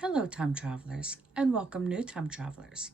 Hello, time travelers, and welcome, new time travelers.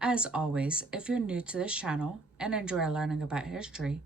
As always, if you're new to this channel and enjoy learning about history,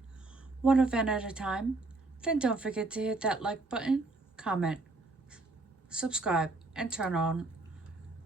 one event at a time, then don't forget to hit that like button, comment, subscribe, and turn on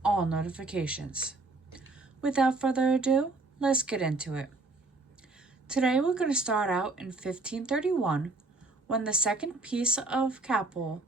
all notifications. Without further ado, let's get into it. Today we're going to start out in 1531 when the Second Peace of Kappel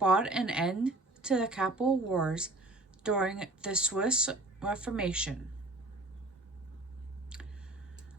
brought an end to the Kappel Wars during the Swiss Reformation.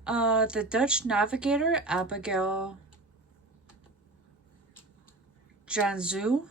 The Dutch navigator Abigail Jansz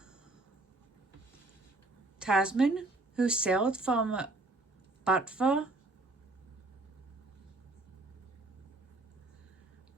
Tasman, who sailed from Batva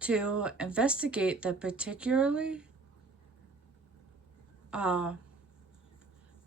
to investigate the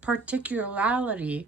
particularity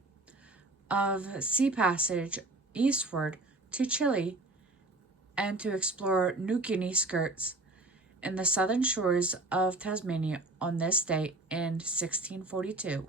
of sea passage eastward to Chile and to explore New Guinea skirts in the southern shores of Tasmania on this day in 1642.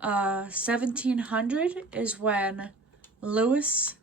1700 is when Louis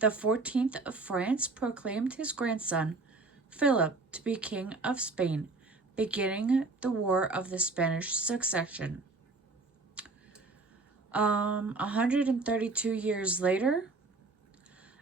XIV of France proclaimed his grandson Philip to be King of Spain, beginning the War of the Spanish Succession. 132 years later,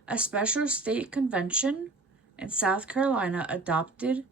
a special state convention in South Carolina adopted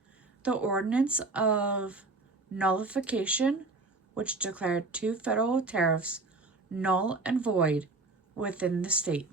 the Ordinance of Nullification, which declared 2 federal tariffs null and void within the state.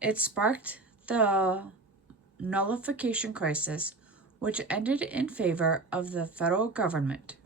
It sparked the nullification crisis, which ended in favor of the federal government.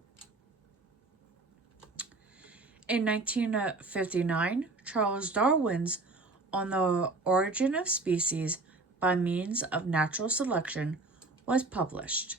In 1959, Charles Darwin's On the Origin of Species by Means of Natural Selection was published.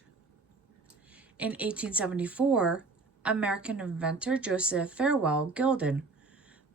In 1874, American inventor Joseph Farwell Gilden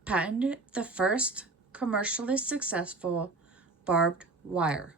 patented the first commercially successful barbed wire.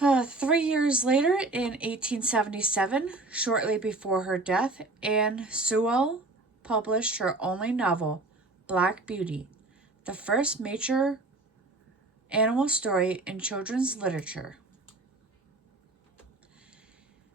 3 years later, in 1877, shortly before her death, Anne Sewell published her only novel, Black Beauty, the first major animal story in children's literature.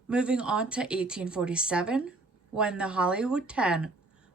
Moving on to 1847, when the Hollywood 10,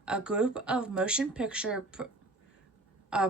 a group of motion picture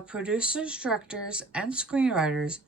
producers, directors, and screenwriters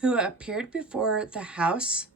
who appeared before the House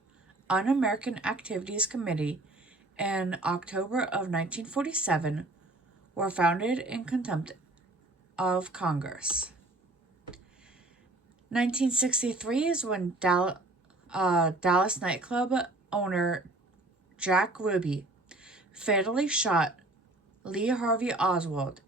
Un-American Activities Committee in October of 1947, were founded in contempt of Congress. 1963 is when Dallas nightclub owner Jack Ruby fatally shot Lee Harvey Oswald,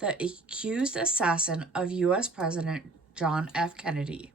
the accused assassin of U.S. President John F. Kennedy.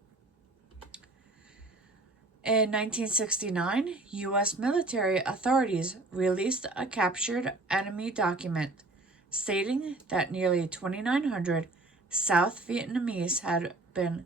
In 1969, U.S. military authorities released a captured enemy document stating that nearly 2,900 South Vietnamese had been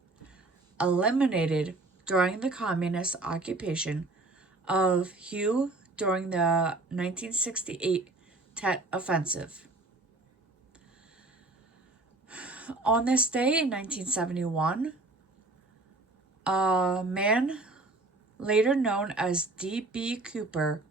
eliminated during the communist occupation of Hue during the 1968 Tet Offensive. On this day in 1971, a man later known as D.B. Cooper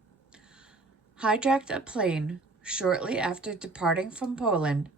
hijacked a plane shortly after departing from Portland,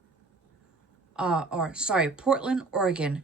Oregon,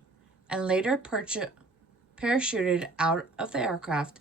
and later parachuted out of the aircraft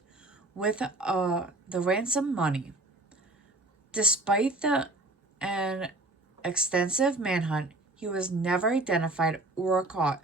with the ransom money. Despite an extensive manhunt, he was never identified or caught.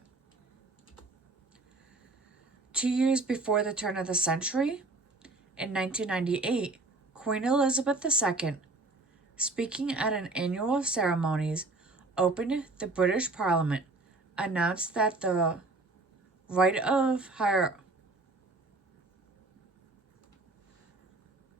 2 years before the turn of the century, in 1998, Queen Elizabeth II, speaking at an annual ceremonies opened the British Parliament, announced that the right of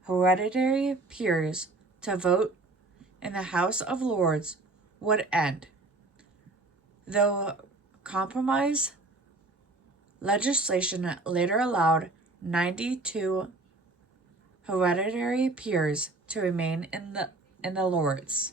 hereditary peers to vote in the House of Lords would end, though compromise legislation later allowed 92 hereditary peers to remain in the Lords.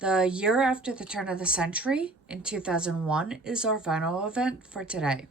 The year after the turn of the century, in 2001, is our final event for today.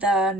The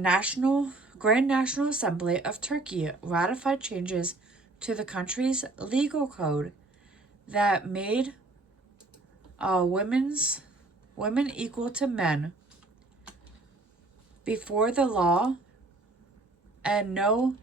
Grand National Assembly of Turkey ratified changes to the country's legal code that made women equal to men before the law and no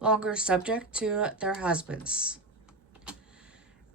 longer subject to their husbands.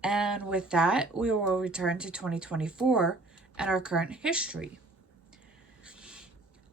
And with that, we will return to 2024 and our current history.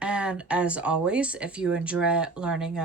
And as always, if you enjoy learning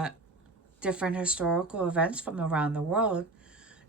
different historical events from around the world,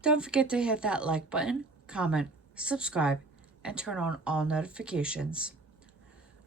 don't forget to hit that like button, comment, subscribe, and turn on all notifications.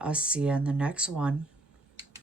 I'll see you in the next one.